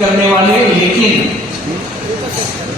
करने वाले लेकिन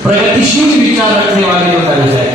प्रगतिशील विचार रखने वाले बताए जाए।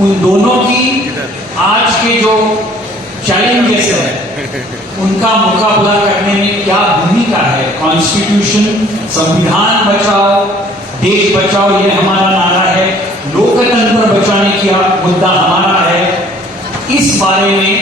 उन दोनों की आज के जो चैलेंजेस है उनका मुकाबला करने में क्या भूमिका है। कॉन्स्टिट्यूशन, संविधान बचाओ देश बचाओ, ये हमारा नारा है। लोकतंत्र बचाने की मुद्दा हमारा है। इस बारे में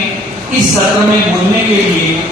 इस सत्र में बोलने के लिए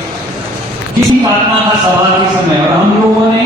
किसी काटना था सवाल के समय, और हम लोगों ने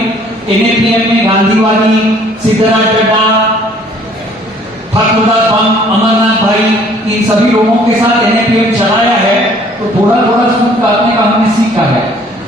एनएपीएम में गांधीवादी, सिद्धराज चड्डा, फखरुद्दीन बम, अमरनाथ भाई, इन सभी लोगों के साथ एनएपीएम चलाया है, तो थोड़ा थोड़ा सूद काटने का हमने सीखा है।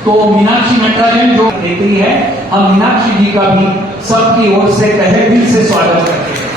तो मीनाक्षी नटराजन जो देती है, हम मीनाक्षी जी का भी सबकी ओर से तहे दिल से स्वागत करते हैं।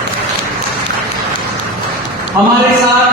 हमारे साथ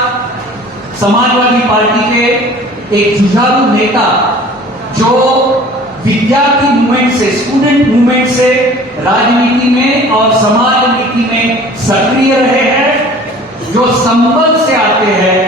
समाजवादी पार्टी के एक जुझारू नेता जो विद्यार्थी मूवमेंट से, स्टूडेंट मूवमेंट से राजनीति में और समाज नीति में सक्रिय रहे हैं, जो संबल से आते हैं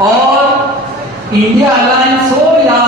और इंडिया अलायंस हो या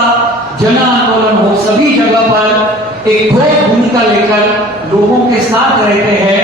जन आंदोलन हो, सभी जगह पर एक ठोस भूमिका लेकर लोगों के साथ रहते हैं।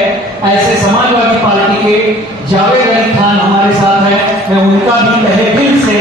ऐसे समाजवादी पार्टी के जावेद अली खान हमारे साथ हैं, मैं उनका भी तहे दिल से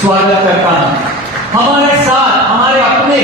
स्वागत करता हूं। हमारे साथ हमारे अपने,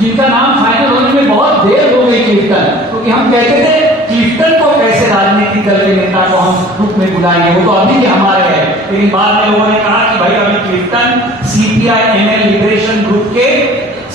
जिनका नाम फाइनल होने में बहुत देर हो गई, कीर्तन, क्योंकि हम कहते थे कीर्तन को कैसे राजनीतिक दल के नेता को हम ग्रुप में बुलाएंगे, वो तो अभी भी हमारे है। लेकिन बाद में लोगों ने कहा कि भाई अभी कीर्तन सीपीआई एमएल लिबरेशन ग्रुप के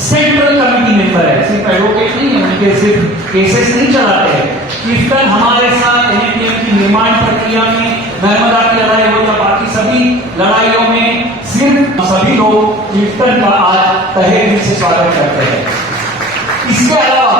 सेंट्रल कमेटी मेंबर है, सिर्फ एडवोकेट नहीं है, उनके सिर्फ केसेस नहीं चलाते हैं। कीर्तन हमारे साथ एनएपीएम की निर्माण प्रक्रिया में, नर्मदा की लड़ाई हो या बाकी सभी लड़ाइयों में, सिर्फ सभी लोग कीर्तन का आज तहे दिल से स्वागत करते हैं। इसके अलावा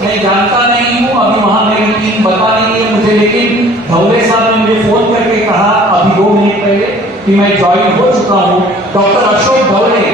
मैं जानता नहीं हूं, अभी वहां मेरी टीम बता रही है मुझे, लेकिन धौले साहब ने मुझे फोन करके कहा अभी 2 मिनट पहले कि मैं ज्वाइन हो चुका हूं। डॉक्टर अशोक धौले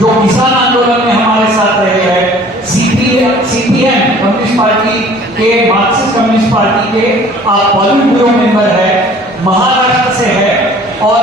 जो किसान आंदोलन में हमारे साथ रहे हैं, सीपीएम कम्युनिस्ट पार्टी के, मार्क्सिस्ट कम्युनिस्ट पार्टी के आप पॉलिट ब्यूरो मेंबर है, महाराष्ट्र से है, और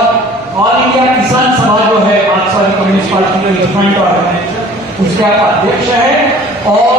ऑल इंडिया किसान सभा जो है मार्क्सवादी कम्युनिस्ट पार्टी का डिफरेंट ऑर्गेनाइजेशन, उसके आप अध्यक्ष है। और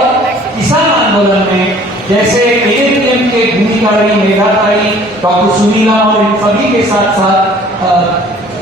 किसान आंदोलन में जैसे एनएपीएम के भूमिका रही मेधाताई, डॉक्टर सुनीला और इन सभी के साथ साथ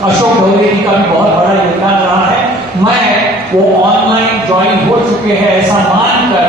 अशोक धौले जी का भी बहुत बड़ा योगदान रहा है। मैं वो ऑनलाइन ज्वाइन हो चुके हैं ऐसा मानकर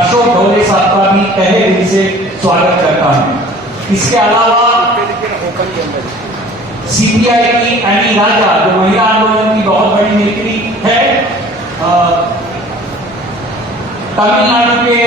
अशोक धौले साहब का भी तहे दिल से स्वागत करता हूं। इसके अलावा सीपीआई की एनी राजा जो महिला आंदोलन की बहुत बड़ी नेत्री है, तमिलनाडु के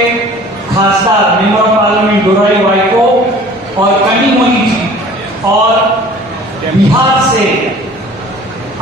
खासदार मेंबर ऑफ पार्लियामेंट दुराई वाइको और कनिमोई जी, और बिहार से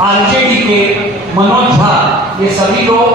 आरजेडी के मनोज झा, ये सभी लोग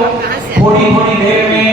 थोड़ी थोड़ी देर में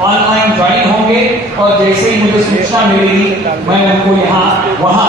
ऑनलाइन ज्वाइन होंगे, और जैसे ही मुझे सूचना मिलेगी मैं उनको यहाँ वहां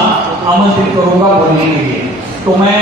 आमंत्रित करूंगा बोलने के लिए। तो मैं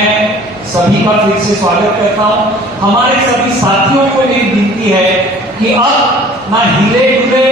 सभी का फिर से स्वागत करता हूं। हमारे सभी साथियों को मेरी विनती है कि अब ना हिले डुले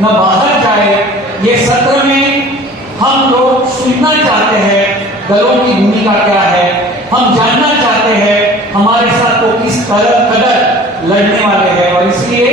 न बाहर जाए, ये सत्र में हम लोग सुनना चाहते हैं दलों की भूमिका क्या है, हम जानना चाहते हैं हमारे साथ तो किस तरह कदर लड़ने वाले हैं। और इसलिए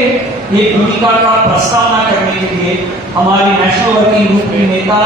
ये भूमिका का प्रस्तावना करने के लिए हमारी नेशनल वर्किंग ग्रुप की नेता,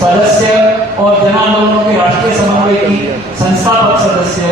सदस्य और जन आंदोलनों के राष्ट्रीय समन्वय की संस्थापक सदस्य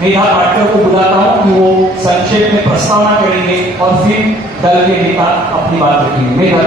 मेधा पाटकर को बुलाता हूं कि वो संक्षेप में प्रस्तावना करेंगे और फिर दल के नेता अपनी बात रखेंगे। मेधा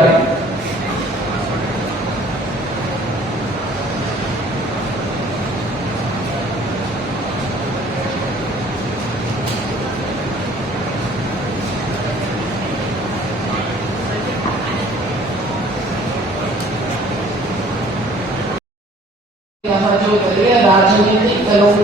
यहाँ जो दलीय राजनीतिक दलों के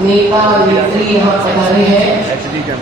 नेता नेत्री यहाँ पधारे हैं,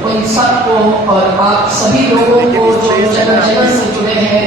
उन सबको और आप सभी लोगों को जो जन से जुड़े हैं,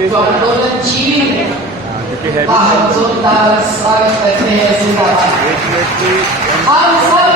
जो आंदोलनशील हैं, बहुत जोरदार स्वागत करते हैं। जिंदाबाद हम सब,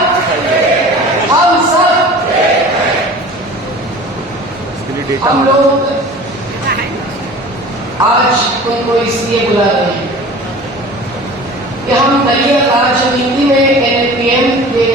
हम लोग आज उनको इसलिए बुला रहे हैं कि हम दलीय राजनीति में एनएपीएम के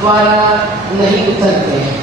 द्वारा नहीं उतरते हैं,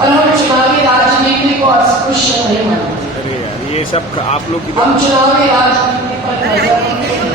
और हम चुनावी राजनीति को अस्पृश्य नहीं मानते। अरे यार ये सब आप लोग की हम चुनावी राजनीति पर नजर रखते हैं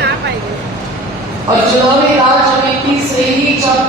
और चुनावी राजनीति से ही जब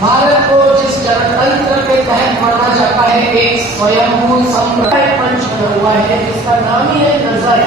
भारत को जिस जनतंत्र के तहत माना जाता है एक स्वयंभू साम्राज्य मंच बना हुआ है जिसका नाम ही है नजर।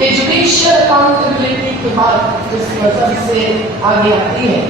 ये जुडिशियल अकाउंटेबिलिटी के बाद जिस नजर से आगे आती है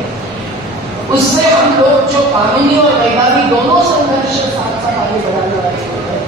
उससे हम लोग जो कानूनी और वैधानिक दोनों संघर्ष साथ साथ आगे बढ़ाने वाले हैं,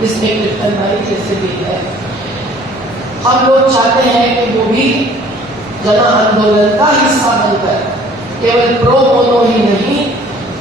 जिसमें कीर्तन भाई जैसे भी है, हम लोग चाहते हैं कि वो भी जन आंदोलन का हिस्सा बनकर केवल प्रो मोनो ही नहीं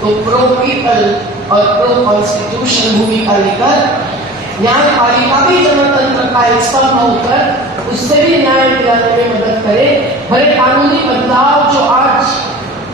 तो प्रो पीपल और प्रो कॉन्स्टिट्यूशन भूमिका लेकर न्यायपालिका भी जनतंत्र का एक स्तंभ होकर उससे भी न्याय दिलाने में मदद करे। बड़े कानूनी बदलाव जो आज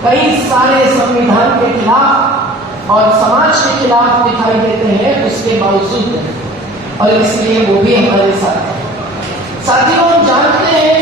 कई सारे संविधान के खिलाफ और समाज के खिलाफ दिखाई देते हैं उसके बावजूद और इसलिए वो भी हमारे साथ है। साथियों, हम जानते हैं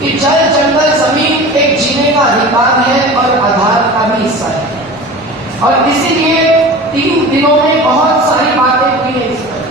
कि जल जंगल जमीन एक जीने का अधिकार है और आधार का भी हिस्सा है और इसीलिए 3 दिनों में बहुत सारी बातें हुई हैं इस पर।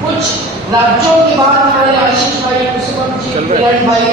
कुछ राज्यों की बात हमारे आशीष भाई, कुसुम जी, किरण भाई,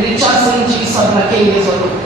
ऋचा सिंह जी सब रखेंगे जरूर।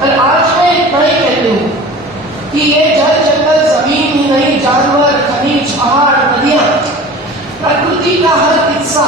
पर आज मैं इतना ही कहती हूँ कि ये जल जंगल जमीन ही नहीं, जानवर, खनिज, पहाड़, नदियां, प्रकृति का हर हिस्सा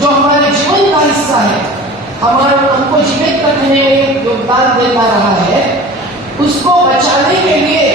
जो हमारे जीवन का हिस्सा है, हमारे हमको जीवित रखने में योगदान देता रहा है, उसको बचाने के लिए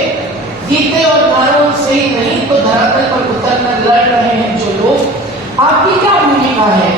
गीते और गानों से ही नहीं तो धरातल पर उतरकर लड़ रहे हैं जो लोग। आपकी क्या भूमिका है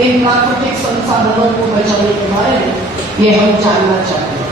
इन प्राकृतिक संसाधनों को बचाने के बारे में, ये हम जानना चाहते हैं।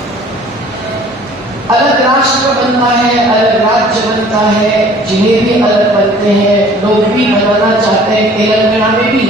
अलग राष्ट्र बनता है, अलग राज्य बनता है, जिले भी अलग बनते हैं, लोग भी बनाना चाहते हैं, तेलंगाना में भी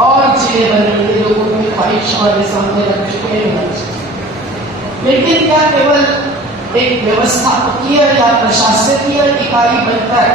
और जिले बनने के लोगों की ख्वाहिश हमारे सामने रख चुके हैं। लेकिन क्या केवल एक व्यवस्थापकीय या प्रशासकीय इकाई बनकर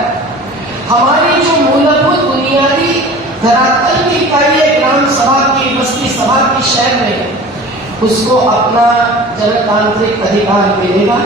हमारी जो मूलभूत बुनियादी धरातल की इकाई है, ग्राम सभा की, बस्ती सभा की, शहर में, उसको अपना जनतांत्रिक अधिकार मिलेगा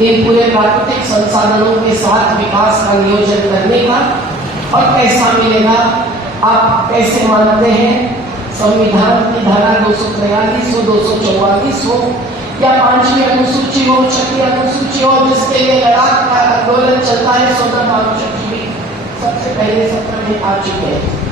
इन पूरे प्राकृतिक संसाधनों के साथ विकास का नियोजन करने का? और कैसा मिलेगा? आप कैसे मानते हैं? संविधान की धारा 243 हो, 244 हो या 5वीं अनुसूची हो, 6वीं अनुसूची हो, जिसके लिए लड़ाक का आंदोलन चलता है, सोना बाबू जी सबसे पहले सत्र में आ चुके हैं।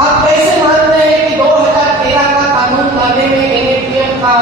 आप कैसे मानते हैं कि 2013 का कानून लाने में NAPM का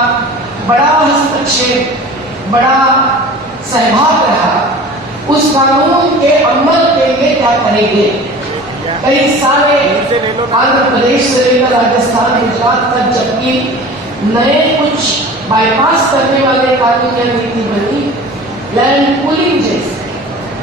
बड़ा हस्तक्षेप, बड़ा सहभाग रहा? उस कानून के अमल के लिए क्या करेंगे? कई सारे आंध्र प्रदेश से लेकर राजस्थान, गुजरात तक जबकि नए कुछ बाईपास करने वाले कानून या नीति बनी, लैंड पूलिंग जैसे,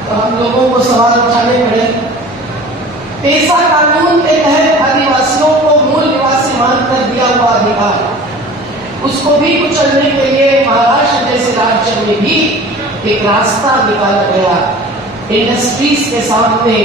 तो हम लोगों को सवाल उठाने पड़े। पेशा कानून के तहत आदिवासियों को मूल निवासी मानकर दिया हुआ अधिकार, उसको भी कुचलने के लिए महाराष्ट्र जैसे राज्य में भी एक रास्ता निकाला गया। इंडस्ट्रीज के सामने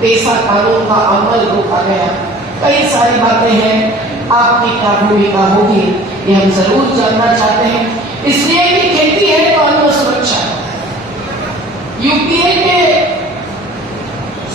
पेशा कानून का अमल रोका गया। कई सारी बातें हैं, आपकी क्या भूमिका होगी ये हम जरूर जानना चाहते हैं। इसलिए कि खेती है तो अन्न सुरक्षा। यूपीए के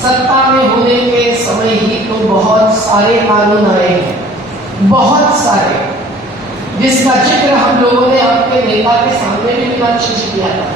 सत्ता में होने के समय ही तो बहुत सारे कानून आए हैं, बहुत सारे, जिसका जिक्र हम लोगों ने अपने नेता के सामने भी मीनाक्षी जी किया था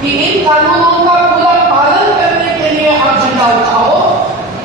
कि इन कानूनों का पूरा पालन करने के लिए आप झंडा उठाओ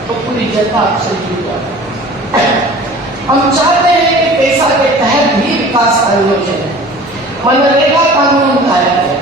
तो पूरी जनता आपसे जुड़ जाए। हम चाहते हैं कि पेशा के तहत भी विकास का नियोजन है। मनरेगा कानून लाया गया,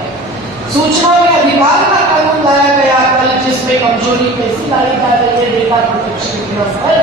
सूचना के अधिकार का कानून लाया गया कल, जिसमें कमजोरी कैसी लाई जा रही है डेटा प्रोटेक्शन के पर,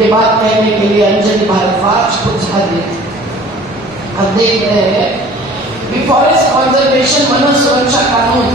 ये बात कहने के लिए अंजलि भारद्वाज कुछ हम देख रहे हैं फॉरेस्ट कंजर्वेशन, वन सुरक्षा कानून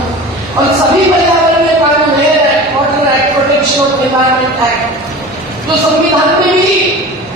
और सभी पर्यावरणीय कानून, air act, water act, protection of environment act, जो संविधान में भी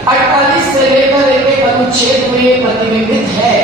48 से लेकर एक अनुच्छेद में प्रतिबिंबित है,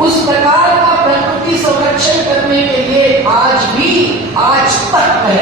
उस प्रकार का प्रकृति संरक्षण करने के लिए आज तक है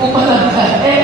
उपलब्ध है,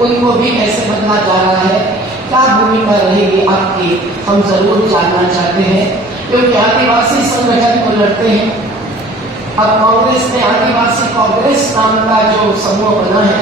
उनको भी कैसे बदला जा रहा है, क्या भूमिका रहेगी आपकी, हम जरूर जानना चाहते हैं। क्योंकि आदिवासी संगठन को लड़ते हैं, अब कांग्रेस में आदिवासी कांग्रेस नाम का जो समूह बना है,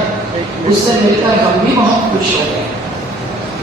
उससे मिलकर हम भी बहुत खुश हो गए।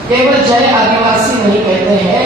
केवल जय आदिवासी नहीं कहते हैं,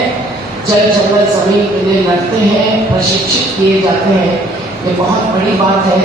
जय जंगल जमीन के लिए लड़ते हैं, प्रशिक्षित किए जाते हैं, ये बहुत बड़ी बात है।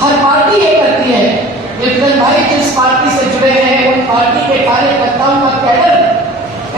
हर पार्टी ये करती है। विपिन भाई जिस पार्टी से जुड़े हैं, उन पार्टी के कार्यकर्ताओं का कैडर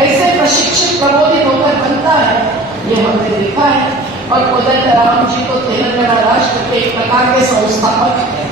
ऐसे प्रशिक्षित प्रबोधित होकर बनता है, ये हमने देखा है। और कोदंड राम जी तो तेलंगाना राष्ट्र के एक प्रकार के संस्थापक हैं,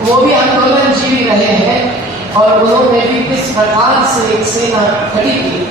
वो भी आंदोलनजीवी रहे हैं और उन्होंने भी किस प्रकार से एक सेना खड़ी की।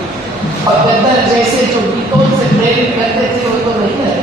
और गद्दर जैसे जो गीतों से प्रेरित करते थे वो तो नहीं है,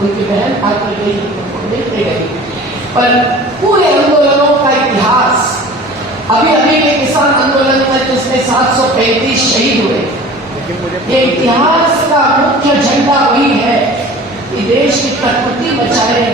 उनकी बहन आकर गई देखते गई। पर पूरे आंदोलनों का इतिहास, अभी अभी के किसान आंदोलन में जिसमें 735 शहीद हुए, ये इतिहास का मुख्य झंडा वही है कि देश की प्रकृति बचाए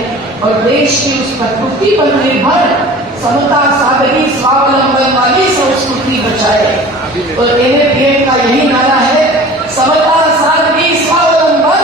और देश की उस प्रकृति पर निर्भर समता सादगी स्वावलंबन वाली संस्कृति बचाए। तो NAPM का यही नारा है, समता सादगी स्वावलंबन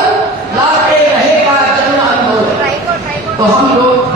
लाके रहेगा जन आंदोलन। तो हम लोग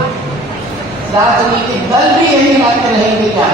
राजनीतिक दल भी यही लाते रहेंगे क्या?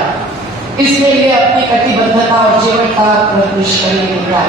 इसके लिए अपनी कटिबद्धता और जीवनता प्रदर्शित करेंगे क्या,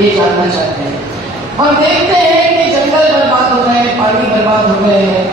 ये जानना चाहते हैं। हम देखते हैं कि जंगल बर्बाद हो रहे हैं, पानी बर्बाद हो रहे हैं,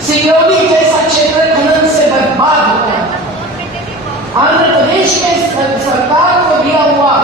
सिंगरौली जैसा क्षेत्र खनन से बर्बाद हो रहा है। आंध्र प्रदेश में सरकार को दिया हुआ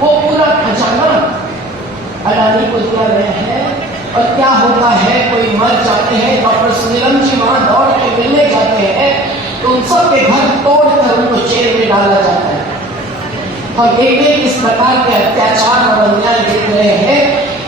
वो पूरा खजाना अडानी को दिया गया है। और क्या होता है, कोई मर जाते हैं, डॉक्टर सुनीलम जी वहां दौड़ के मिलने जाते हैं तो उन सब के घर तोड़कर उनको जेल में डाला जाता है। हम एक इस प्रकार के अत्याचार और अन्याय देख रहे हैं।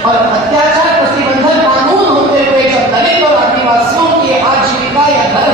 और अत्याचार प्रतिबंधन कानून होते हुए जब दलित और आदिवासियों की आजीविका या घर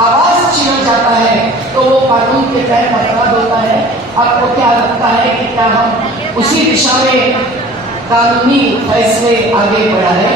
आवास छीना जाता है तो वो कानून के तहत अपराध होता है। आपको क्या लगता है कि क्या हम उसी दिशा में कानूनी फैसले आगे बढ़ाए?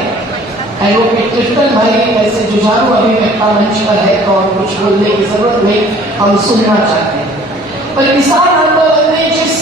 एडवोकेट कीर्तन भाई ऐसे जुझारू अभिव्यक्ता मंच पर है तो और कुछ बोलने की जरूरत नहीं, हम सुनना चाहते हैं। पर किसान आंदोलन ने जिस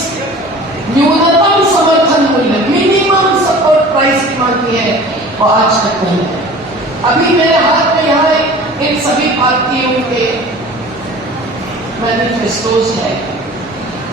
न्यूनतम समर्थन मूल्य, मिनिमम सपोर्ट प्राइस की मांग की है, वो आज तक नहीं है। अभी मेरे हाथ में यहाँ इन सभी पार्टियों के मैनिफेस्टोज है।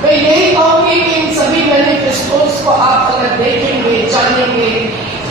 मैं यही कहूंगी कि इन सभी मैनिफेस्टोज को आप अगर देखेंगे, जानेंगे,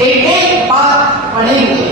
एक एक बात पढ़ेंगे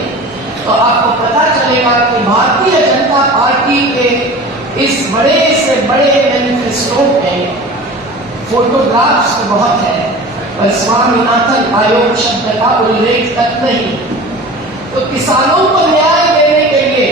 तो आपको पता चलेगा कि भारतीय जनता पार्टी के इस बड़े से बड़े मैनिफेस्टो में फोटोग्राफ्स तो बहुत है पर स्वामीनाथन आयोग शब्द का उल्लेख तक नहीं। तो किसानों को न्याय देने के लिए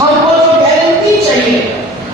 हमको जो गारंटी चाहिए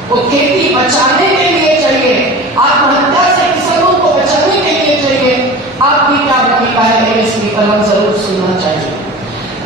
वो खेती बचाने के लिए चाहिए, आत्महत्या से किसानों को बचाने के लिए चाहिए। आपकी क्या भूमिका है MSP पर हम जरूर सुनना चाहिए।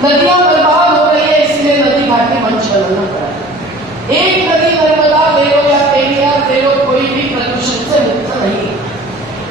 नदियां बर्बाद हो रही है, इसलिए नदी घाटी मंच बनाना पड़ा। एक नदी नर्मदा ले लो या पेरियार ले लो, कोई भी प्रदूषण से मुक्त नहीं।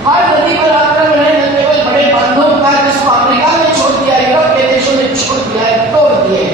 हर नदी पर आक्रमण है, न केवल बड़े बांधों का जिसको अमेरिका में छोड़ दिया, यूरोप के देशों ने छोड़ दिया है, तोड़ दिए,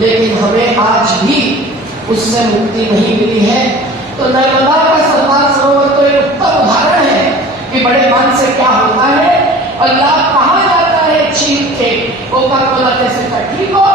लेकिन हमें आज भी उससे मुक्ति नहीं मिली है। तो नर्मदा का सरदार सरोवर तो एक उत्तम उदाहरण है कि बड़े बांध से क्या होता है और लाभ कहाँ जाता है। छीन के कोका कोला जैसे का ठीक हो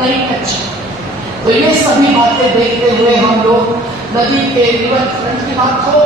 नहीं कच्चा। तो ये सभी बातें देखते हुए हम लोग नदी के रिवर फ्रंट की बात हो,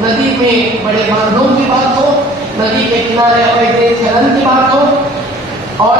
नदी में बड़े बांधों की बात हो, नदी के किनारे अवैध खनन की बात हो और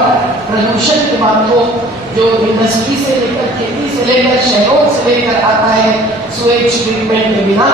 प्रदूषण की बात हो, जो इंडस्ट्री से लेकर खेती से लेकर शहरों से लेकर आता है सुएज ट्रीटमेंट के बिना,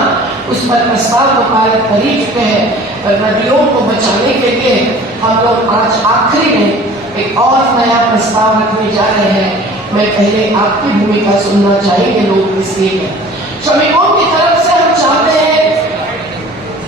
उस पर प्रस्ताव को पारित कर ही चुके हैं। और नदियों को बचाने के लिए हम लोग आज आखिरी में एक और नया प्रस्ताव रखने जा रहे हैं। मैं पहले आपकी भूमिका सुनना चाहेंगे लोग इसलिए है। श्रमिकों की तरफ से हम चाहते हैं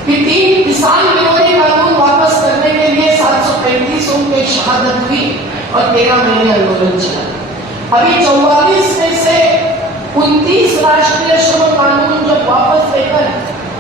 कि 3 किसान विरोधी कानून वापस करने के लिए 735 की शहादत हुई और 13 महीने आंदोलन चला। अभी 44 में से 29 राष्ट्रीय श्रम कानून जब वापस लेकर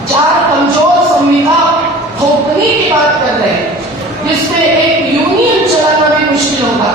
4 कमजोर संविधा थोपने की बात कर रहे हैं, जिसमें एक यूनियन चलाना भी मुश्किल होगा।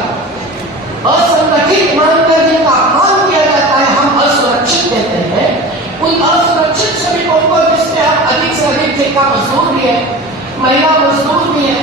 असंगठित मानकर जिनका अपमान किया जाता है, हम असुरक्षित कहते हैं, उन असुरक्षित श्रमिकों को जिसमें आप अधिक से अधिक ठेका मजदूर भी है, महिला मजदूर भी है,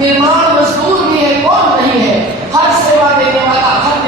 निर्माण मजदूर भी है, कौन नहीं है, हर सेवा देने वाला, हर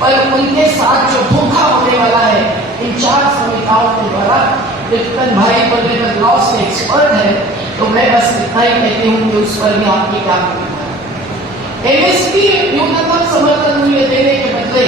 पर उनके साथ जो धोखा होने वाला है इन 4 संहिताओं के द्वारा, विपिन भाई पॉलिटिकल लॉस के एक्सपर्ट है, तो मैं बस इतना ही कहती हूँ कि उस पर भी आपकी क्या भूमिका है। एमएसपी न्यूनतम समर्थन मूल्य देने के बदले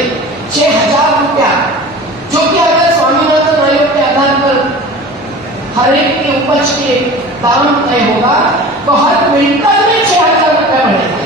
6,000 रुपया, जो कि अगर स्वामीनाथन आयोग के आधार पर हर एक की उपज के दाम तय होगा तो हर क्विंटल में 6,000 रुपया बढ़ेगा।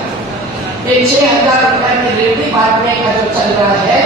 ये 6,000 रुपया की रेवड़ी बांटने का जो चल रहा है,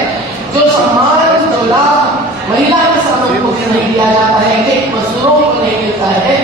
जो सम्मान, जो लाभ महिला किसानों को भी नहीं दिया जाता है, एक मजदूरों को नहीं मिलता है,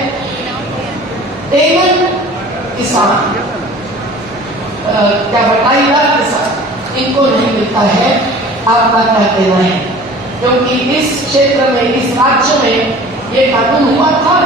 तेवन किसान, क्या बटाईदार किसान, इनको नहीं मिलता है। आपका क्या कहना है? क्योंकि इस क्षेत्र में, इस राज्य में ये कानून हुआ था।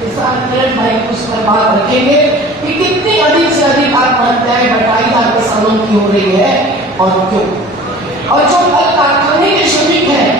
किसान किरण भाई उस पर बात रखेंगे कि कितनी अधिक से अधिक आत्महत्याएं बटाईदार किसानों की हो रही है और क्यों। और जो कल कारखाने के श्रमिक हैं,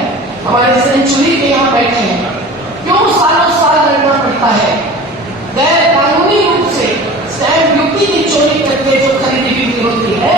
हमारे सेंचुरी के यहाँ बैठे हैं, क्यों सालों साल लड़ना पड़ता है? गैर कानूनी रूप से स्टैंप ड्यूटी की चोरी करके जो खरीदी बिक्री होती है,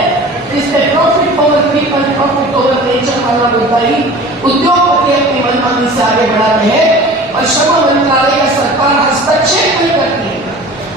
इसमें profit over people, profit over nature वाला मुद्दा ही उद्योगपति अपनी मनमानी से आगे बढ़ाते हैं और श्रम मंत्रालय का सरकार हस्तक्षेप नहीं करती है।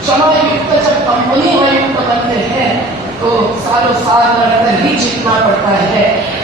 श्रमायुक्त जब कंपनी आयुक्त बनते हैं तो सालों साल लड़कर ही जीतना पड़ता है।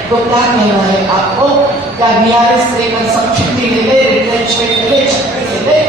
तो क्या कहना है आपको? क्या बीआरएस लेकर सब छुट्टी ले ले, रिट्रेंचमेंट ले ले, छुट्टी ले ले,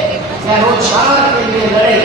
या रोजगार के लिए लड़े?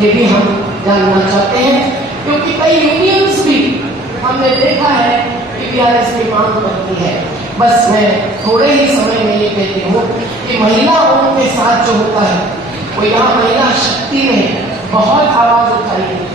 ये भी हम जानना चाहते हैं, क्योंकि कई यूनियंस भी हमने देखा है कि बीआरएस की मांग करती है। बस मैं थोड़े ही समय में ये कहती हूँ कि महिलाओं के साथ जो होता है, वो यहाँ महिला शक्ति ने बहुत आवाज उठाई है,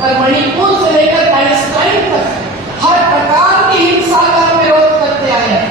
और मणिपुर से लेकर पैलेस्टाइन तक हर प्रकार की हिंसा का विरोध करते आए हैं।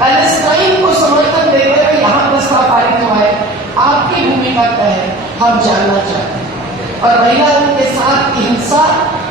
पैलेस्टाइन को समर्थन देकर यहाँ प्रस्ताव पारित हुआ है। आपकी भूमिका क्या है, हम जानना चाहते हैं। और महिलाओं के साथ हिंसा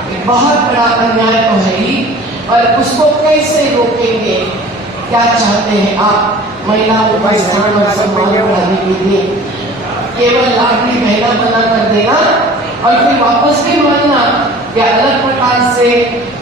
एक बहुत बड़ा अन्याय तो है ही, और उसको कैसे रोकेंगे? क्या चाहते हैं आप महिलाओं का स्थान और सम्मान बढ़ाने के लिए? केवल लाडली महिला बना कर देना और फिर वापस भी मानना, या अलग प्रकार से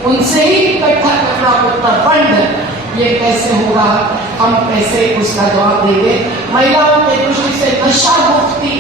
उनसे ही इकट्ठा करना उतना फंड, ये कैसे होगा? हम कैसे उसका जवाब देंगे? महिलाओं के दृष्टि से नशा मुक्ति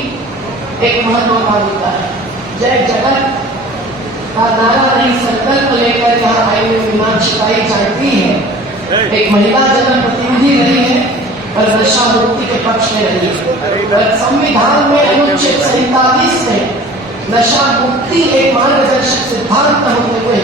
एक महत्वकांक्षा है। जय जगत का नारा नहीं, संकल्प लेकर यहाँ आई हुई मीनाक्षी बाई जानती है, एक महिला जनप्रतिनिधि रही है और नशा मुक्ति के पक्ष में रही है। संविधान में अनुच्छेद 47 में नशा मुक्ति एक मार्गदर्शक सिद्धांत होते हुए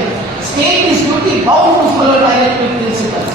state is duty bound to follow directive principles,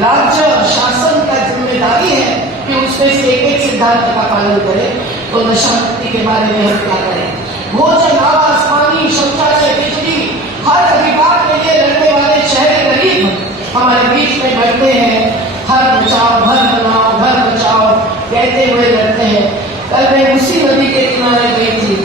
राज्य और शासन का जिम्मेदारी है कि उसमें से एक सिद्धांत का पालन करे। तो नशा मुक्ति के बारे में हम क्या करें? भोजन, आवास, पानी, शौचालय, बिजली, हर अधिकार के लिए लड़ने वाले शहरी गरीब हमारे बीच में बैठते हैं। घर बचाओ, घर बनाओ, घर बचाओ कहते हुए लड़ते हैं। कल मैं उसी नदी के किनारे गई थी,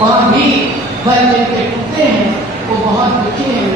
वहां भी घर जिनके टूटे हैं वो बहुत दुखी हैं,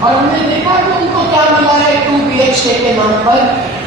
और हमने देखा कि उनको क्या मिला है 2 BHK के नाम पर,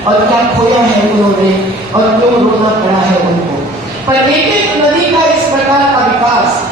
और क्या खोया है उन्होंने, और क्यों रोना पड़ा है उनको। पर एक एक नदी का इस प्रकार का विकास,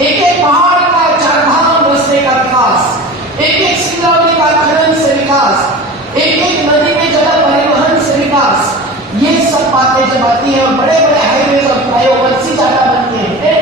एक एक पहाड़ का चारधाम रास्ते का विकास, एक एक सिंगरौली का खनन से विकास, एक एक नदी में जल परिवहन से विकास, ये सब बातें जब आती है और बड़े बड़े हाईवे और फ्लाईओवर सी ज्यादा बनते हैं,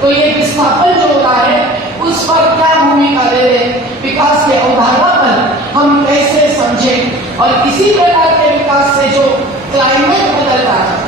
तो ये विस्थापन जो हो रहा है उस पर क्या भूमिका ले रहे, विकास के अवधारणा पर हम कैसे समझें। और इसी प्रकार के विकास से जो क्लाइमेट बदल रहा है,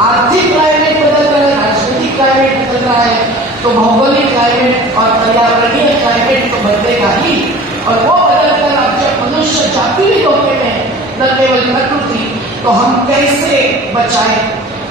आर्थिक क्लाइमेट बदल रहा है, राजनीतिक क्लाइमेट बदल रहा है, तो भौगोलिक क्लाइमेट और पर्यावरणीय क्लाइमेट तो बदलेगा ही। और वो बदलकर अब जब मनुष्य जाति भी धोखे में, न केवल प्रकृति, तो हम कैसे बचाएं?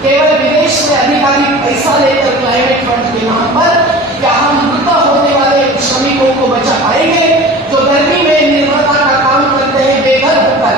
केवल विदेश से अधिकारी पैसा लेकर क्लाइमेट फंड के नाम पर क्या हम मृत होने वाले श्रमिकों को बचा पाएंगे, जो गर्मी में निर्माता का काम करते हैं बेघर होकर,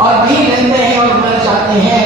और वहीं रहते हैं और मर जाते हैं?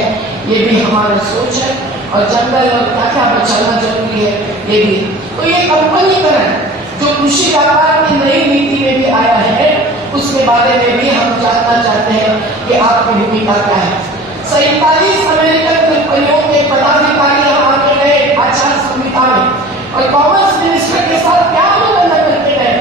ये भी हमारा सोच है। और जंगल और क्या क्या बचाना जरूरी है, ये भी। तो ये कंपनीकरण जो कृषि व्यापार की नई नीति में भी आया है, उसके बारे में भी हम जानना चाहते हैं कि आपकी भूमिका क्या है। 47 अमेरिकन कंपनियों के पदाधिकारी यहाँ आके गए आचार संहिता में, और कॉमर्स मिनिस्टर के साथ क्या आंदोलन करके गए,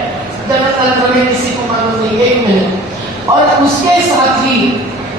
जनतंत्र में किसी को मालूम नहीं, 1 मिनट। और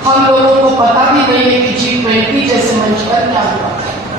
हम लोगों को पता भी नहीं है कि G20 जैसे मंच पर क्या हुआ।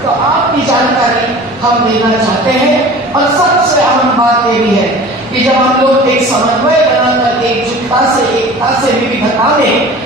तो आपकी जानकारी हम देना चाहते हैं। और सबसे अहम बात ये भी है कि जब हम लोग एक समन्वय बनाकर एकजुटता से, एकता से विविधता में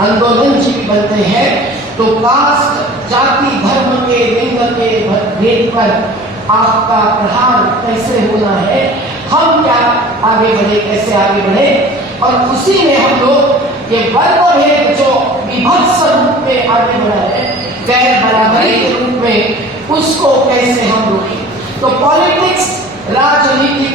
आंदोलन जीत बनते हैं, तो कास्ट, जाति, धर्म के, लिंग के भेद पर आपका प्रहार कैसे होना है, हम क्या आगे बढ़े, कैसे आगे बढ़े। और उसी में हम लोग ये वर्ग भेद जो विभत्स रूप में आगे बढ़ा है, गैर बराबरी के रूप में, उसको कैसे हम रोकें। तो पॉलिटिक्स, राजनीति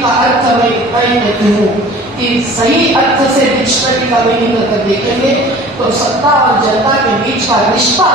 का अर्थ मैं इतना ही कहती हूँ कि सही अर्थ से डिक्शनरी का मीनिंग अगर देखेंगे तो सत्ता और जनता के बीच का रिश्ता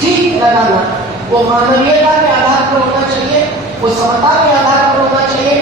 ठीक लगाना, वो मानवीयता के आधार पर होना चाहिए, वो समता के आधार पर होना चाहिए।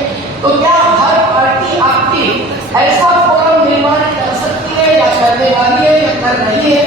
तो क्या हर पार्टी आपकी ऐसा फोरम निर्माण कर सकती है, या करने वाली है, या कर रही है,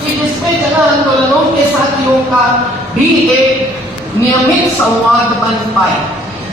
कि जिसमें जन आंदोलनों के साथियों का भी एक नियमित संवाद बन पाए।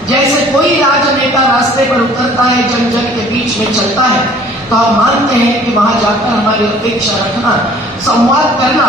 जैसे कोई राजनेता रास्ते पर उतरता है, जन जन के बीच में चलता है, तो हम मानते हैं कि वहां जाकर हमारी अपेक्षा रखना, संवाद करना,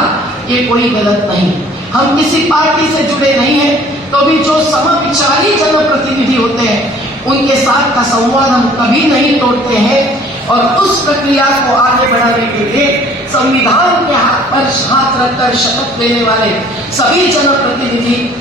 ये कोई गलत नहीं। हम किसी पार्टी से जुड़े नहीं हैं, तो भी जो समविचारी जनप्रतिनिधि होते हैं उनके साथ का संवाद हम कभी नहीं तोड़ते हैं। और उस प्रक्रिया को आगे बढ़ाने के लिए संविधान के हाथ पर हाथ रखकर शपथ लेने वाले सभी जनप्रतिनिधि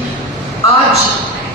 आज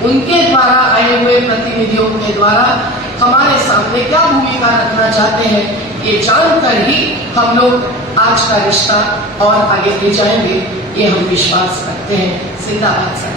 उनके द्वारा आए हुए प्रतिनिधियों के द्वारा हमारे सामने क्या भूमिका रखना चाहते हैं, ये जानकर ही हम लोग आज का रिश्ता और आगे ले जाएंगे, ये हम विश्वास रखते हैं। जिंदाबाद।